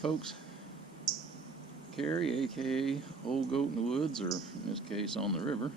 folks, Carrie, aka Old Goat in the Woods, or in this case on the river.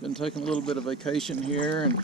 Been taking a little bit of vacation here, and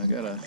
I got a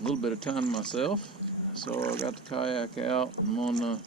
little bit of time myself, so I got the kayak out. I'm on the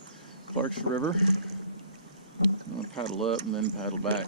Clark's River. I'm gonna paddle up and then paddle back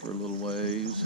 for a little ways.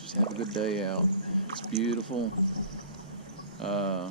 Just have a good day out. It's beautiful. I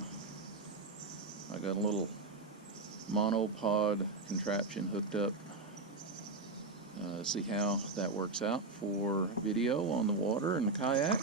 got a little monopod contraption hooked up. See how that works out for video on the water and the kayak.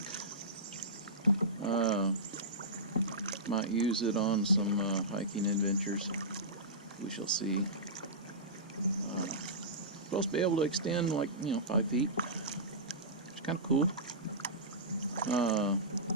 Might use it on some hiking adventures. We shall see. Supposed to be able to extend like 5 feet. It's kind of cool.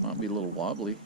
Might be a little wobbly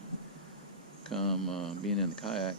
come being in the kayak,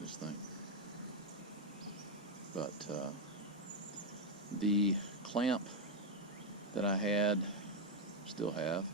this thing. But the clamp that I had, still have,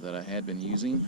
that I had been using,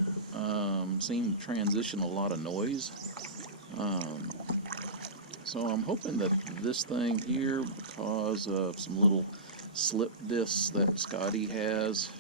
seemed to transition a lot of noise. So I'm hoping that this thing here, because of some little slip discs that Scotty has,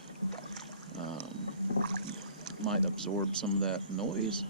might absorb some of that noise.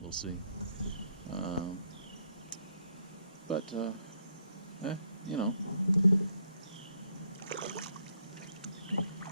We'll see. But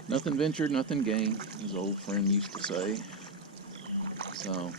nothing ventured, nothing gained, as old friend used to say. So,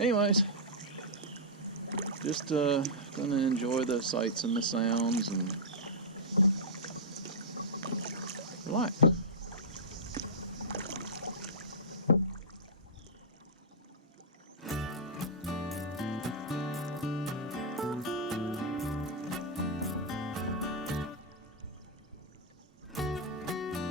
anyways, just gonna enjoy the sights and the sounds and relax.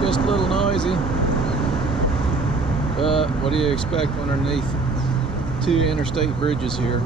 Just a little noisy, but what do you expect underneath two interstate bridges here?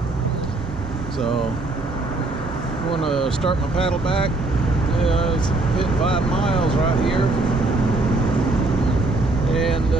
So I'm going to start my paddle back. It's hitting 5 miles right here, and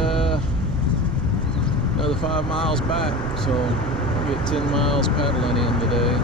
another 5 miles back, so I'll get 10 miles paddling in today.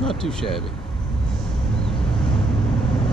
Not too shabby.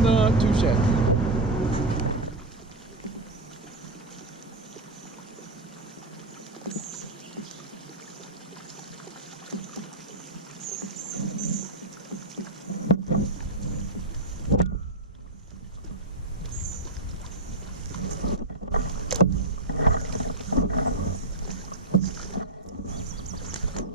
Not too shabby.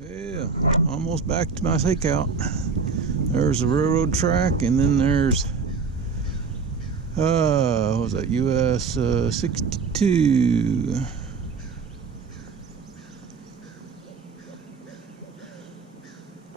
Yeah, almost back to my takeout. There's the railroad track, and then there's what was that, US 62.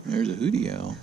There's a hootie owl.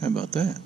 How about that?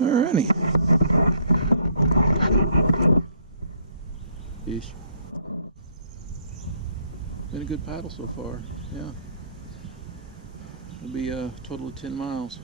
Alrighty. Fish. Been a good paddle so far, yeah. It'll be a total of 10 miles.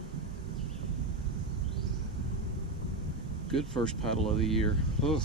Good first paddle of the year. Oh,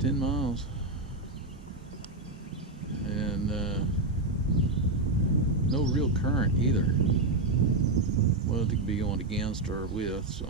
10 miles. And no real current either. Well, it could be going against or with, so.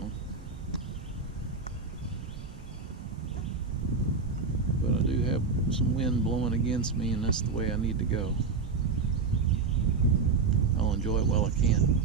But I do have some wind blowing against me, and that's the way I need to go. I'll enjoy it while I can.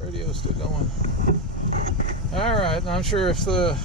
Radio's still going. Alright, I'm sure if the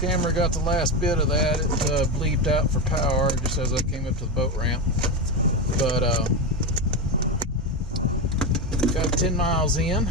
camera got the last bit of that, it bleeped out for power just as I came up to the boat ramp. But got 10 miles in.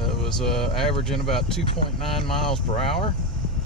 It was averaging about 2.9 miles per hour.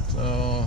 So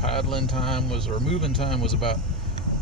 paddling time was, or moving time was about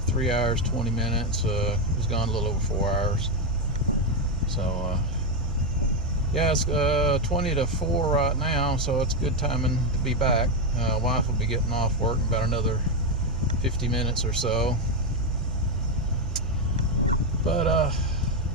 3 hours 20 minutes. It was gone a little over 4 hours. So yeah, it's 20 to 4 right now, so it's good timing to be back. Wife will be getting off work in about another 50 minutes or so. But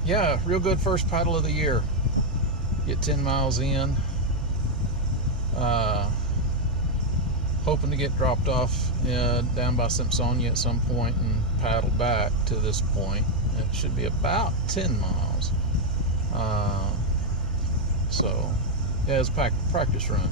yeah, real good first paddle of the year. Get 10 miles in. Hoping to get dropped off down by Simpsonia at some point and paddle back to this point. It should be about 10 miles. So yeah, it's a practice run.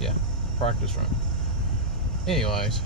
Yeah, practice run. Anyways,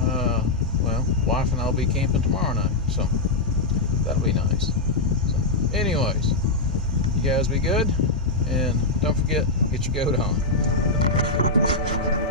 well, wife and I'll be camping tomorrow night, so that'll be nice. So, anyways, you guys be good, and don't forget, get your goat on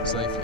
safely.